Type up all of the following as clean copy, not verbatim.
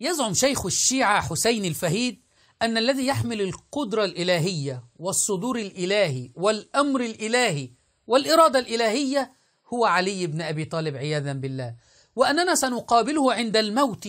يزعم شيخ الشيعة حسين الفهيد أن الذي يحمل القدرة الإلهية والصدور الإلهي والأمر الإلهي والإرادة الإلهية هو علي بن أبي طالب عياذا بالله، وأننا سنقابله عند الموت،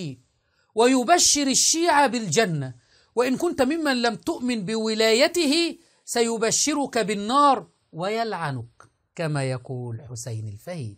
ويبشر الشيعة بالجنة، وإن كنت ممن لم تؤمن بولايته سيبشرك بالنار ويلعنك، كما يقول حسين الفهيد.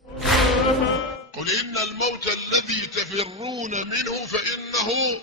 قل إن الموت الذي تفرون منه فإنه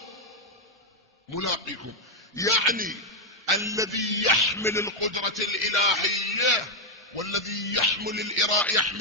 ملاقيكم، يعني الذي يحمل القدرة الإلهية والذي يحمل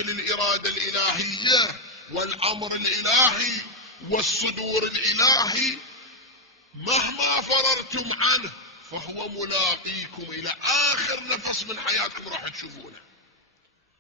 الإرادة الإلهية والأمر الإلهي والصدور الإلهي، مهما فررتم عنه فهو ملاقيكم إلى آخر نفس من حياتكم راح تشوفونه.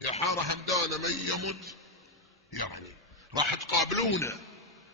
يا حارة همدان من يمت يعني راح تقابلونه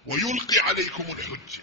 ويلقي عليكم الحجة،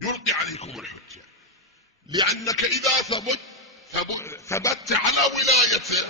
يلقي عليكم الحجة، لأنك إذا ثبت على ولايته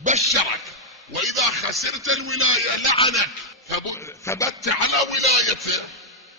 بشرك، وإذا خسرت الولاية لعنك. ثبت على ولايته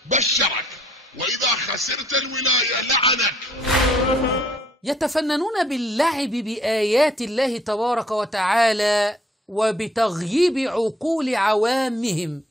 بشرك، وإذا خسرت الولاية لعنك. يتفننون باللعب بآيات الله تبارك وتعالى وبتغييب عقول عوامهم،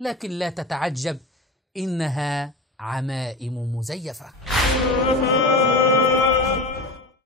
لكن لا تتعجب، إنها عمائم مزيفة.